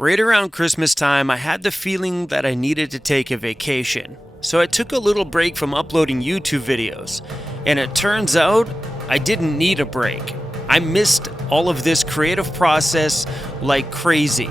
Right around Christmas time, I had the feeling that I needed to take a vacation. So I took a little break from uploading YouTube videos. And it turns out, I didn't need a break. I missed all of this creative process like crazy.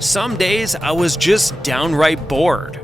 Some days I was just downright bored.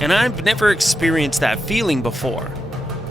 And I've never experienced that feeling before.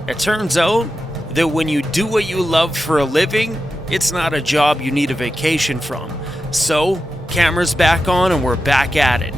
It turns out that when you do what you love for a living, it's not a job you need a vacation from. So, camera's back on and we're back at it.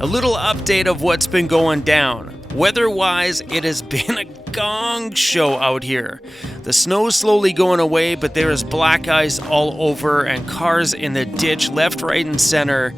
A little update of what's been going down. Weather-wise, it has been a gong show out here. The snow's slowly going away, but there is black ice all over and cars in the ditch left, right, and center.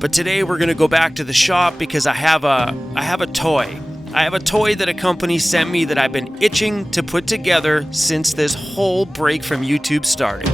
But today we're going to go back to the shop because I have a toy. I have a toy that a company sent me that I've been itching to put together since this whole break from YouTube started.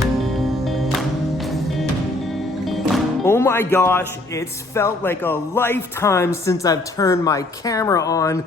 Oh my gosh, it's felt like a lifetime since I've turned my camera on.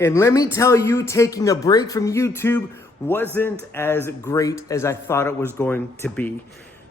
And let me tell you, taking a break from YouTube wasn't as great as I thought it was going to be.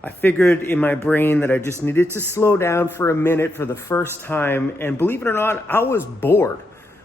I figured in my brain that I just needed to slow down for a minute for the first time. And believe it or not, I was bored.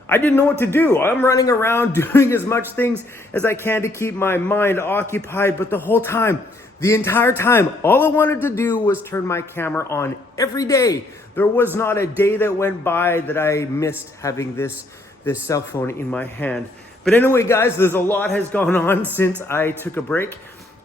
I didn't know what to do. I'm running around doing as much things as I can to keep my mind occupied, but the whole time, the entire time, all I wanted to do was turn my camera on every day. There was not a day that went by that I missed having this cell phone in my hand. But anyway, guys, there's a lot has gone on since I took a break.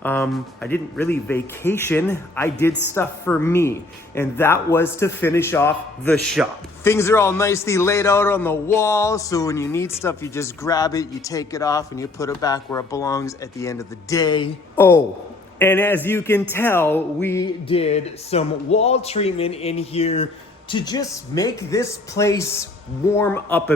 I didn't really vacation. I did stuff for me, and that was to finish off the shop. Things are all nicely laid out on the wall, so when you need stuff, you just grab it, you take it off, and you put it back where it belongs at the end of the day. Oh, and as you can tell, we did some wall treatment in here to just make this place warm up a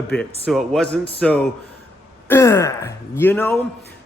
bit, so it wasn't so,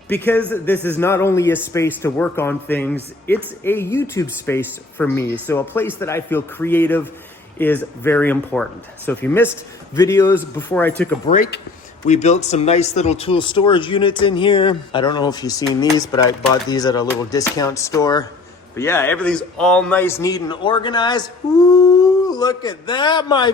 because this is not only a space to work on things, it's a YouTube space for me. So a place that I feel creative is very important. So if you missed videos before I took a break, we built some nice little tool storage units in here. I don't know if you've seen these, but I bought these at a little discount store. But yeah, everything's all nice, neat, and organized. Ooh, look at that, my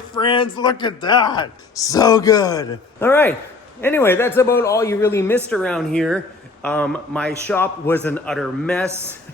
friends. Look at that. So good. All right. Anyway, that's about all you really missed around here. My shop was an utter mess.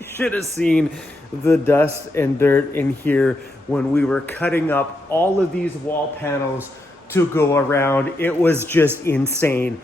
You should have seen the dust and dirt in here when we were cutting up all of these wall panels to go around. It was just insane.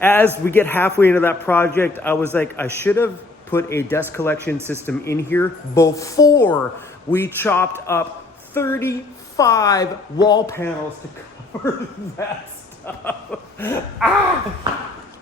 As we get halfway into that project, I was like, I should have put a dust collection system in here before we chopped up 35 wall panels to cover that stuff.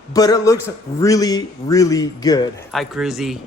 But it looks really, really good. Hi, CRUZ.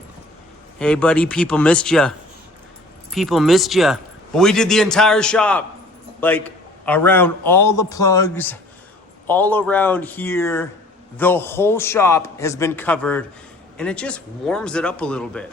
Hey, buddy, people missed ya. People missed ya. But we did the entire shop, like around all the plugs, all around here. The whole shop has been covered, and it just warms it up a little bit,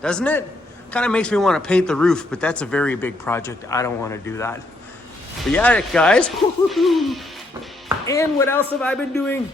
doesn't it? Kind of makes me want to paint the roof, but that's a very big project. I don't want to do that. But yeah, guys. And what else have I been doing?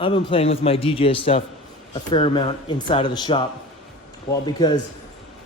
I've been playing with my DJ stuff a fair amount inside of the shop. Well, because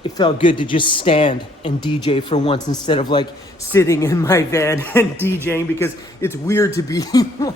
it felt good to just stand and DJ for once instead of like sitting in my van and DJing, because it's weird to be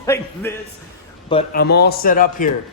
like this. But I'm all set up here.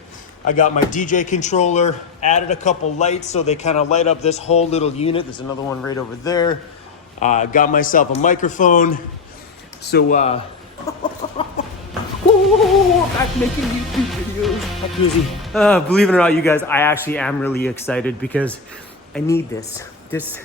I got my DJ controller, added a couple lights so they kind of light up this whole little unit. There's another one right over there. Got myself a microphone. So, back making YouTube videos. How crazy. Believe it or not, you guys, I actually am really excited because I need this. This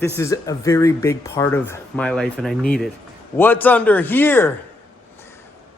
is a very big part of my life and I need it. What's under here?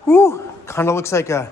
Whew, kind of looks like a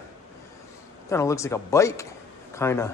bike, kind of.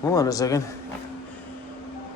Hold on a second.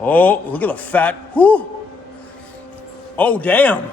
Oh, look at the fat, whew. Oh, damn.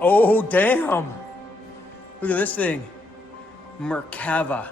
Oh, damn. Look at this thing. Merkava.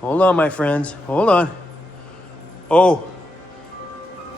Hold on, my friends. Hold on. Oh.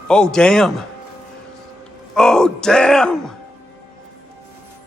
Oh, damn. Oh, damn.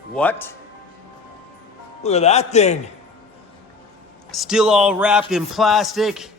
What? Look at that thing. Still all wrapped in plastic.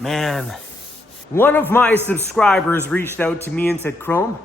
Man, One of my subscribers reached out to me and said, Chrome,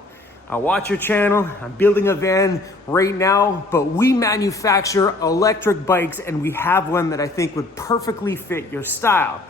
I watch your channel. I'm building a van right now, but we manufacture electric bikes and we have one that I think would perfectly fit your style.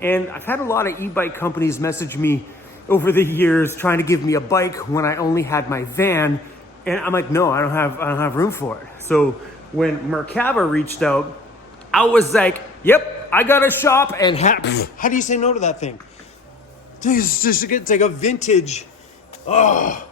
And I've had a lot of e-bike companies message me over the years trying to give me a bike when I only had my van. And I'm like, no, I don't have room for it. So when Merkava reached out, I was like, yep, I got a shop and how do you say no to that thing? It's like a vintage. Oh,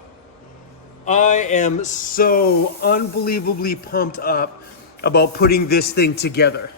I am so unbelievably pumped up about putting this thing together.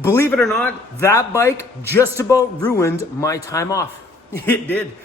Believe it or not, that bike just about ruined my time off. It did.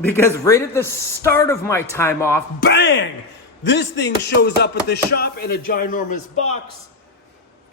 Because right at the start of my time off, bang! This thing shows up at the shop in a ginormous box.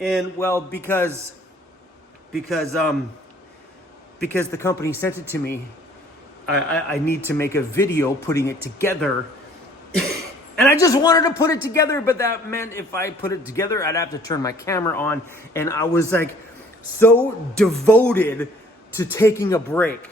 And well, because the company sent it to me, I need to make a video putting it together. And I just wanted to put it together, but that meant if I put it together, I'd have to turn my camera on. And I was like so devoted to taking a break.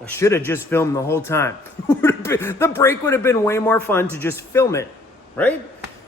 I should have just filmed the whole time. The break would have been way more fun to just film it, right?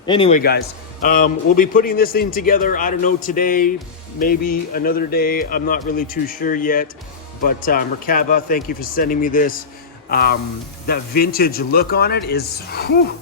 Anyway, guys, we'll be putting this thing together, I don't know, today, maybe another day. I'm not really too sure yet. But Merkava, thank you for sending me this. That vintage look on it is, whew,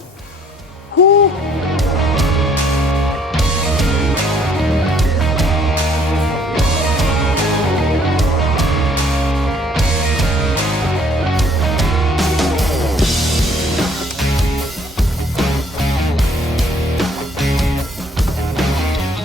whew.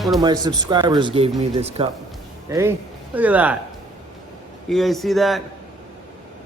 One of my subscribers gave me this cup. Hey, look at that. You guys see that?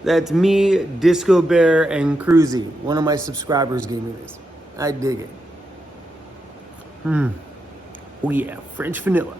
That's me, Disco Bear, and CRUZ. One of my subscribers gave me this. I dig it. Oh yeah, French vanilla.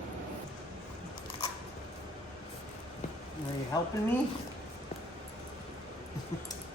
Are you helping me?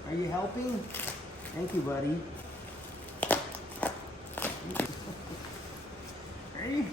Are you helping? Thank you, buddy. Hey.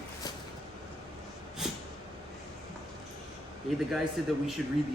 Hey, the guy said that we should read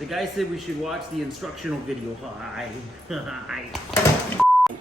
the guy said we should watch the instructional video. Hi.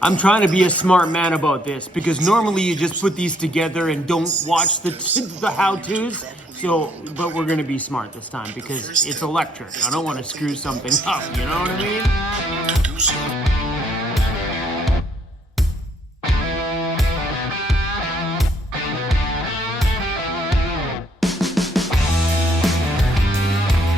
I'm trying to be a smart man about this because normally you just put these together and don't watch the how-tos. So, but we're gonna be smart this time because it's electric. I don't want to screw something up, you know what I mean?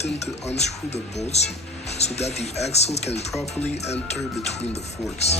To unscrew the bolts so that the axle can properly enter between the forks.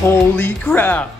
Holy crap!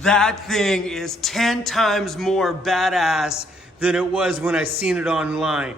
That thing is 10 times more badass than it was when I seen it online.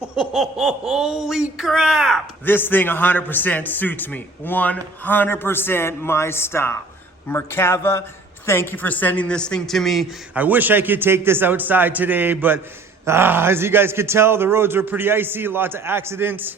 Holy crap! This thing 100% suits me. 100% my style. Merkava, thank you for sending this thing to me. I wish I could take this outside today, but as you guys could tell, the roads were pretty icy, lots of accidents.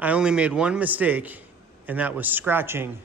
I only made one mistake, and that was scratching.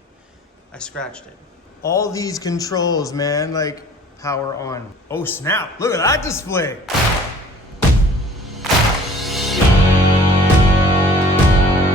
I scratched it. All these controls, man, like power on. Oh snap, look at that display.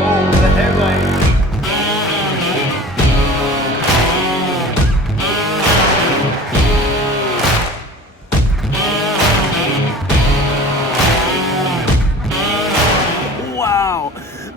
Oh, the headlight.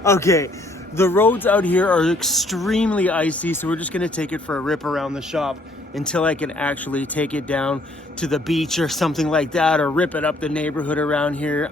Okay, the roads out here are extremely icy, so we're just gonna take it for a rip around the shop until I can actually take it down to the beach or something like that, or rip it up the neighborhood around here.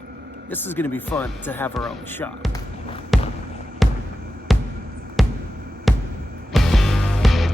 This is gonna be fun to have our own shop.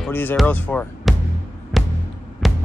What are these arrows for?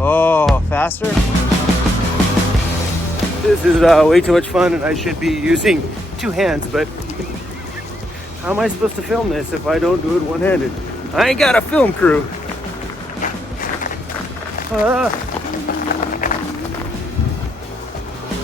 Oh, faster? This is way too much fun, and I should be using two hands, but how am I supposed to film this if I don't do it one-handed? I ain't got a film crew.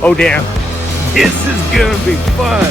Oh damn, this is gonna be fun.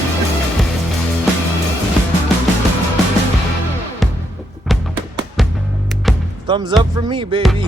Thumbs up for me, baby.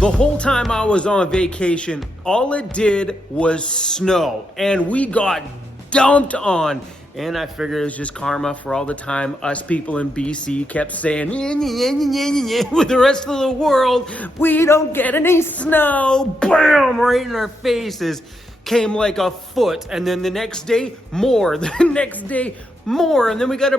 The whole time I was on vacation, all it did was snow, and we got dumped on. And I figured it was just karma for all the time us people in BC kept saying, "Nye, nye, nye, nye, nye, nye," with the rest of the world, we don't get any snow. Bam! Right in our faces. Came like a foot, and then the next day, more. The next day, more. And then we got a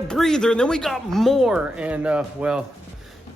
breather, and then we got more. And, well,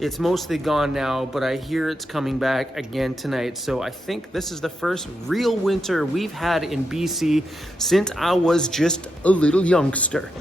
it's mostly gone now, but I hear it's coming back again tonight. So I think this is the first real winter we've had in BC since I was just a little youngster.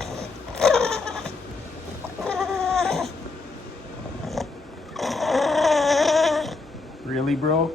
Really, bro?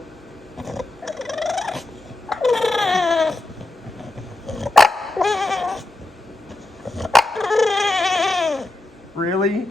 Really?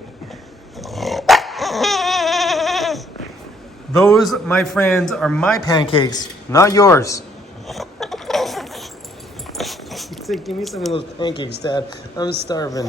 Those, my friends, are my pancakes, not yours. He's like, give me some of those pancakes, Dad. I'm starving.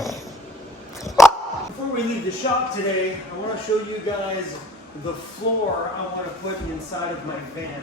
Before we leave the shop today, I want to show you guys the floor I want to put inside of my van.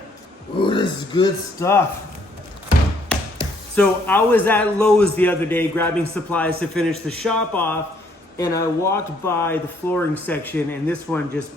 Ooh, this is good stuff. So I was at Lowe's the other day grabbing supplies to finish the shop off, and I walked by the flooring section, and this one just,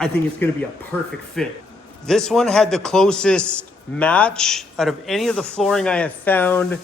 I think it's gonna be a perfect fit. This one had the closest match out of any of the flooring I have found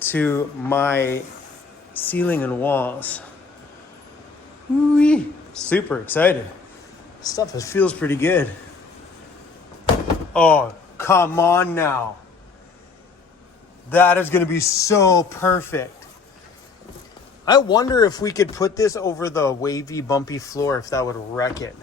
to my ceiling and walls. Ooh-wee. Super excited. Stuff that feels pretty good. Oh, come on now. That is gonna be so perfect. I wonder if we could put this over the wavy, bumpy floor, if that would wreck it.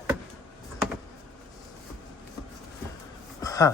Huh.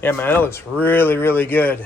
Yeah, man, that looks really, really good.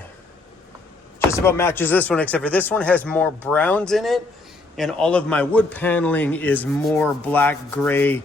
Just about matches this one, except for this one has more browns in it, and all of my wood paneling is more black, gray,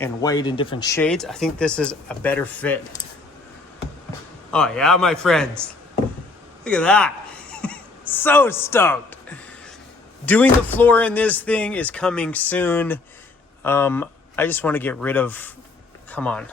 and white in different shades. I think this is a better fit. Oh yeah, my friends. Look at that. So stoked. Doing the floor in this thing is coming soon. I just want to get rid of, come on.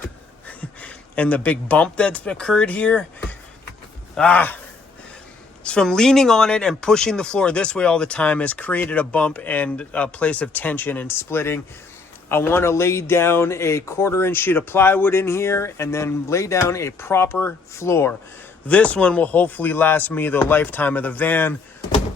And the big bump that's occurred here. It's from leaning on it and pushing the floor this way all the time has created a bump and a place of tension and splitting. I want to lay down a 1/4-inch sheet of plywood in here and then lay down a proper floor. This one will hopefully last me the lifetime of the van,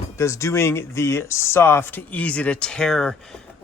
because doing the soft, easy to tear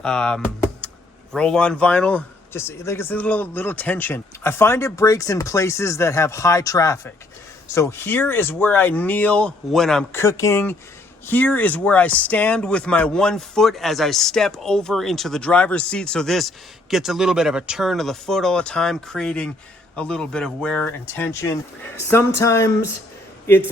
roll-on vinyl, just like it's a little tension. I find it breaks in places that have high traffic. So here is where I kneel when I'm cooking. Here is where I stand with my 1 foot as I step over into the driver's seat. So this gets a little bit of a turn of the foot all the time, creating a little bit of wear and tension. Sometimes it's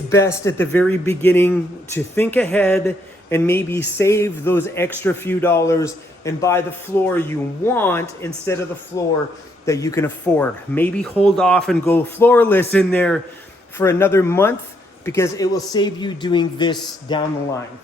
best at the very beginning to think ahead and maybe save those extra few dollars and buy the floor you want instead of the floor that you can afford. Maybe hold off and go floorless in there for another month, because it will save you doing this down the line.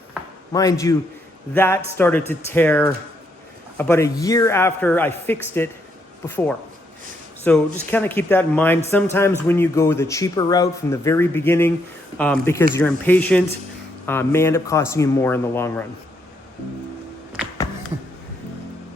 Mind you, that started to tear about a year after I fixed it before. So just kind of keep that in mind. Sometimes when you go the cheaper route from the very beginning, because you're impatient, may end up costing you more in the long run.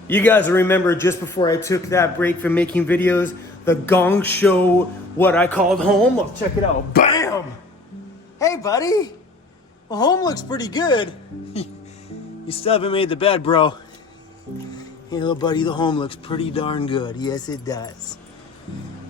You guys remember just before I took that break from making videos, the gong show, what I called home? Well, check it out. Bam! Hey, buddy. Well, home looks pretty good. You still haven't made the bed, bro. Hey, little buddy, the home looks pretty darn good. Yes, it does.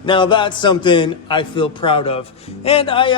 Now that's something I feel proud of. And I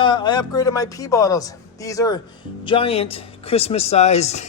upgraded my pee bottles. These are giant Christmas-sized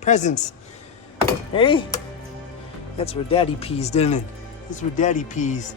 presents. Hey? That's where Daddy pees, doesn't it? That's where Daddy pees.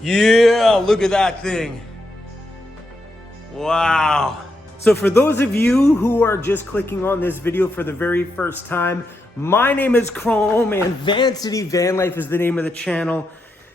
Yeah, look at that thing. Wow. So for those of you who are just clicking on this video for the very first time, my name is Chrome and Van City Van Life is the name of the channel.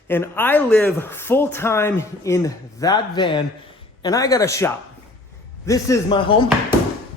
And I live full-time in that van, and I got a shop. This is my home.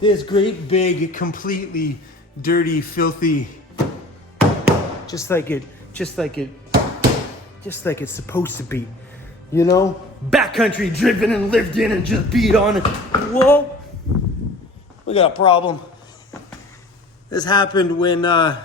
This great, big, completely dirty, filthy, just like it just like it's supposed to be. You know, backcountry driven and lived in and just beat on it. Whoa, we got a problem. This happened when it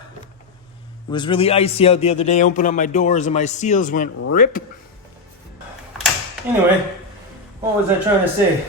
was really icy out the other day. I opened up my doors and my seals went rip. Anyway, what was I trying to say?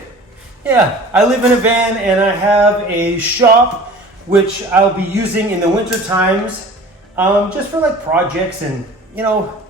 Yeah, I live in a van and I have a shop which I'll be using in the winter times, just for like projects and, you know,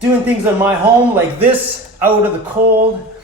doing things on my home like this, out of the cold,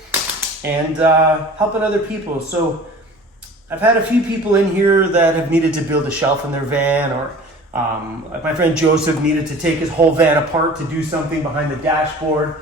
and helping other people. So I've had a few people in here that have needed to build a shelf in their van, or like my friend Joseph needed to take his whole van apart to do something behind the dashboard.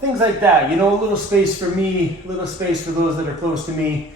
Things like that, you know, a little space for me, a little space for those that are close to me.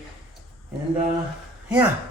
And yeah,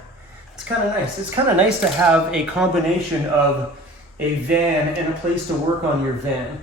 it's kind of nice. It's kind of nice to have a combination of a van and a place to work on your van.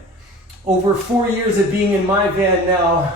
Over 4 years of being in my van now,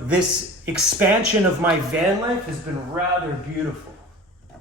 this expansion of my van life has been rather beautiful. If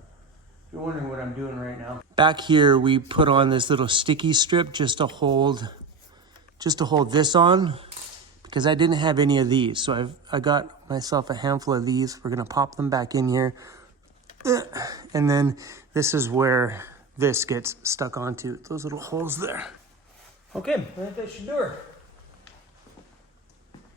you're wondering what I'm doing right now. Back here, we put on this little sticky strip just to hold this on, because I didn't have any of these. So I got myself a handful of these. We're gonna pop them back in here. And then this is where this gets stuck onto those little holes there. Okay, I think that should do her.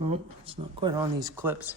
Oh, it's not quite on these clips.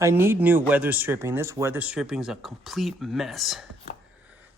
I need new weather stripping. This weather stripping is a complete mess.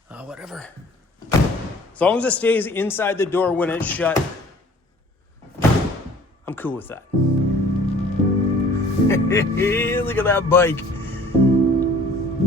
Whatever. As long as it stays inside the door when it's shut, I'm cool with that. Look at that bike.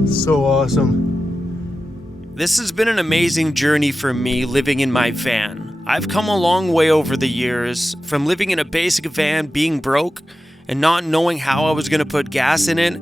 So awesome. This has been an amazing journey for me living in my van. I've come a long way over the years, from living in a basic van, being broke, and not knowing how I was going to put gas in it,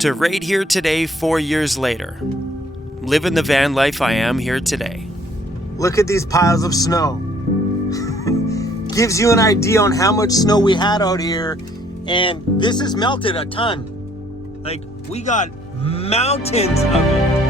to right here today 4 years later. Living the van life I am here today. Look at these piles of snow. Gives you an idea on how much snow we had out here, and this has melted a ton. Like, we got mountains of it.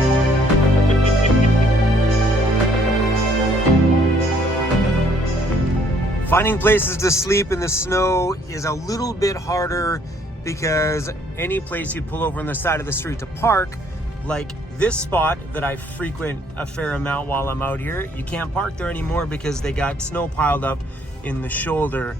Finding places to sleep in the snow is a little bit harder, because any place you pull over on the side of the street to park, like this spot that I frequent a fair amount while I'm out here, you can't park there anymore because they got snow piled up in the shoulder.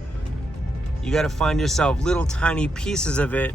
You got to find yourself little tiny pieces of it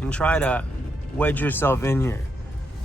and try to wedge yourself in here.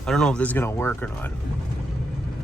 I don't know if this is gonna work or not.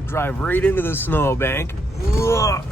Drive right into the snowbank. Ugh.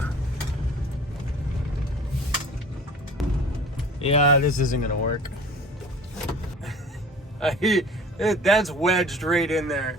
Yeah, this isn't gonna work. That's wedged right in there.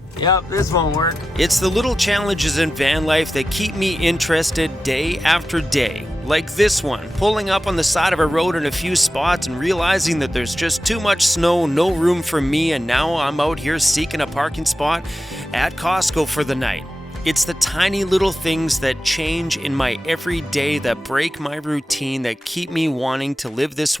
Yep, this won't work. It's the little challenges in van life that keep me interested day after day. Like this one, pulling up on the side of a road in a few spots and realizing that there's just too much snow, no room for me, and now I'm out here seeking a parking spot at Costco for the night. It's the tiny little things that change in my everyday that break my routine, that keep me wanting to live this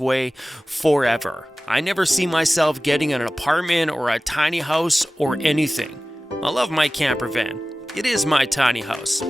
way forever. I never see myself getting an apartment or a tiny house or anything. I love my camper van. It is my tiny house.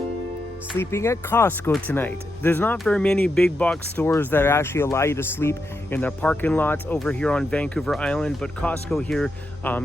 Sleeping at Costco tonight. There's not very many big box stores that actually allow you to sleep in their parking lots over here on Vancouver Island, but Costco here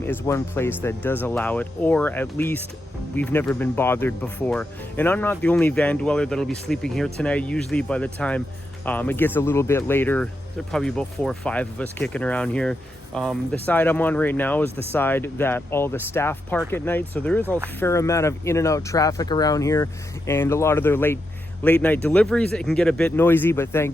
is one place that does allow it, or at least we've never been bothered before. And I'm not the only van dweller that'll be sleeping here tonight. Usually by the time it gets a little bit later, there are probably about 4 or 5 of us kicking around here. The side I'm on right now is the side that all the staff park at night, so there is a fair amount of in and out traffic around here, and a lot of their late night deliveries. It can get a bit noisy, but thank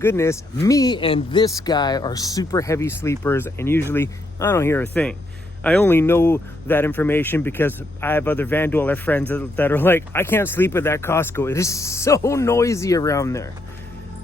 goodness me and this guy are super heavy sleepers, and usually I don't hear a thing. I only know that information because I have other van dweller friends that are like, I can't sleep at that Costco. It is so noisy around there.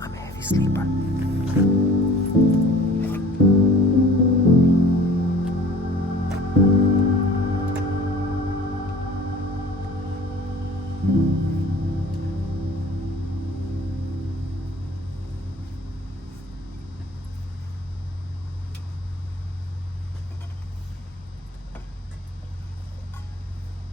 I'm a heavy sleeper.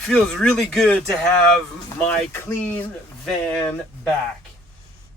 Feels really good to have my clean van back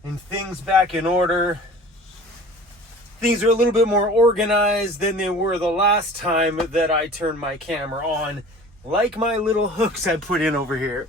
and things back in order. Things are a little bit more organized than they were the last time that I turned my camera on, like my little hooks I put in over here.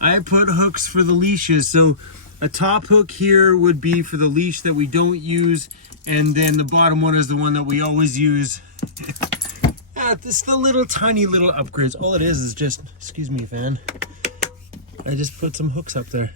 I put hooks for the leashes, so a top hook here would be for the leash that we don't use, and then the bottom one is the one that we always use. It's the little tiny little upgrades. All it is just, excuse me, fan, I just put some hooks up there.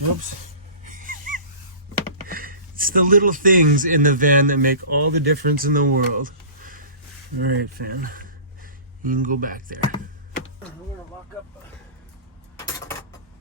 Whoops. It's the little things in the van that make all the difference in the world. All right, fan, you can go back there. We're gonna lock up.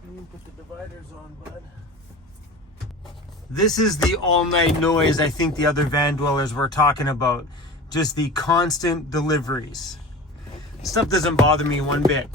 You can put the dividers on, bud. This is the all-night noise I think the other van dwellers were talking about. Just the constant deliveries. Stuff doesn't bother me one bit.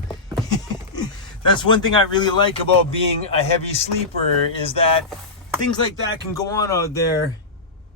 That's one thing I really like about being a heavy sleeper, is that things like that can go on out there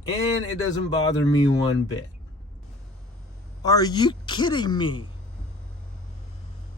and it doesn't bother me one bit. Are you kidding me?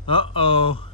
Uh-oh.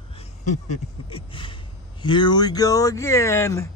Here we go again.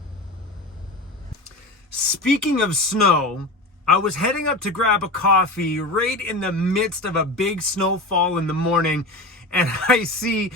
Speaking of snow, I was heading up to grab a coffee right in the midst of a big snowfall in the morning, and I see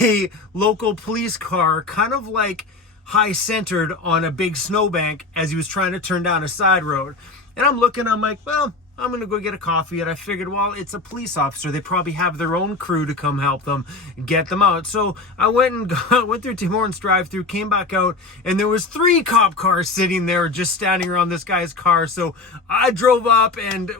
a local police car kind of like high-centered on a big snowbank as he was trying to turn down a side road. And I'm looking, I'm like, well, I'm gonna go get a coffee, and I figured, well, it's a police officer. They probably have their own crew to come help them get them out. So I went through Tim Hortons drive-through, came back out, and there was 3 cop cars sitting there just standing around this guy's car. So I drove up and,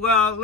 well,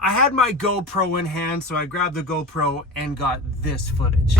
I had my GoPro in hand, so I grabbed the GoPro and got this footage.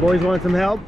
Boys want some help?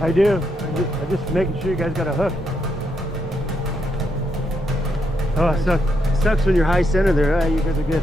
I do. I'm just making sure you guys got a hook. Oh, it sucks when you're high center there. You guys are good.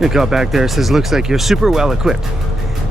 Look out back there. It says, looks like you're super well equipped.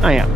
I am.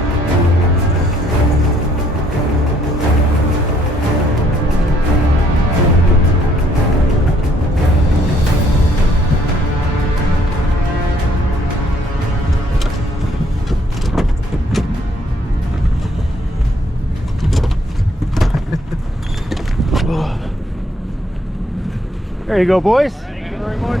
There you go, boys. Thank you very much.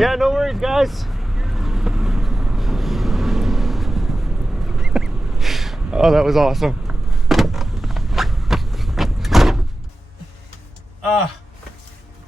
Yeah, no worries, guys. Oh, that was awesome.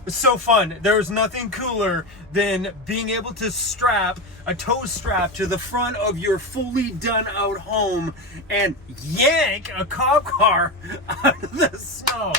It's so fun. There was nothing cooler than being able to strap a tow strap to the front of your fully done out home and yank a cop car out of the snow.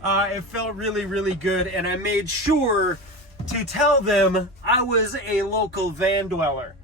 It felt really, really good, and I made sure to tell them I was a local van dweller.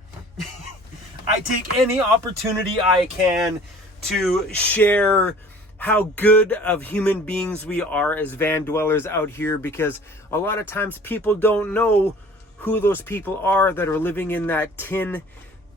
I take any opportunity I can to share how good of human beings we are as van dwellers out here, because a lot of times people don't know who those people are that are living in that tin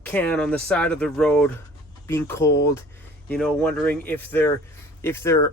can on the side of the road, being cold, wondering if they're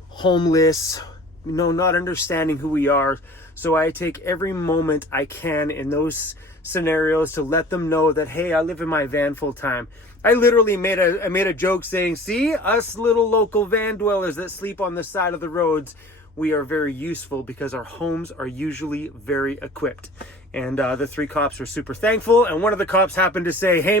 homeless, not understanding who we are. So I take every moment I can in those scenarios to let them know that, hey, I live in my van full time. I literally made a joke saying, see, us little local van dwellers that sleep on the side of the roads, we are very useful because our homes are usually very equipped. And the 3 cops were super thankful. And one of the cops happened to say, hey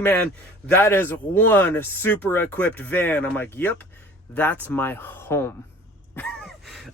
man, that is one super equipped van. I'm like, yep, that's my home.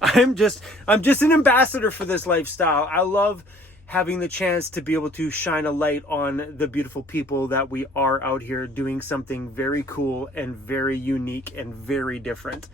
I'm just an ambassador for this lifestyle. I love having the chance to be able to shine a light on the beautiful people that we are out here doing something very cool and very unique and very different.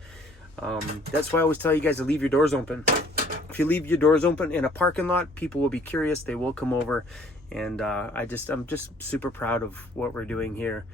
That's why I always tell you guys to leave your doors open. If you leave your doors open in a parking lot, people will be curious. They will come over. And I'm just super proud of what we're doing here.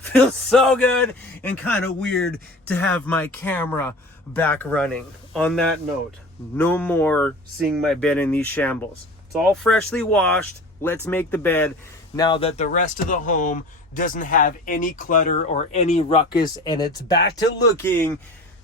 Feels so good and kind of weird to have my camera back running. On that note, no more seeing my bed in these shambles. It's all freshly washed. Let's make the bed now that the rest of the home doesn't have any clutter or any ruckus, and it's back to looking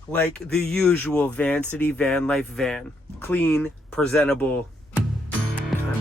like the usual Van City Van Life van. Clean, presentable.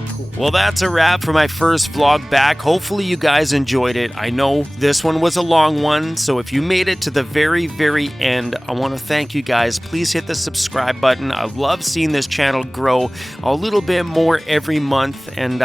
Cool. Well, that's a wrap for my first vlog back. Hopefully you guys enjoyed it. I know this one was a long one, so if you made it to the very, very end, I want to thank you guys. Please hit the subscribe button. I love seeing this channel grow a little bit more every month. And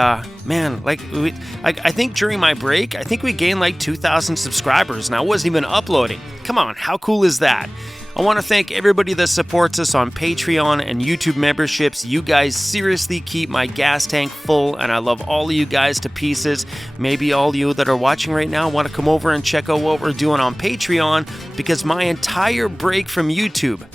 man, I think during my break, I think we gained like 2,000 subscribers, and I wasn't even uploading. Come on, how cool is that? I want to thank everybody that supports us on Patreon and YouTube memberships. You guys seriously keep my gas tank full, and I love all of you guys to pieces. Maybe all of you that are watching right now want to come over and check out what we're doing on Patreon, because my entire break from YouTube,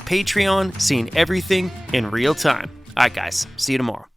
Patreon, seeing everything in real time. All right, guys, see you tomorrow.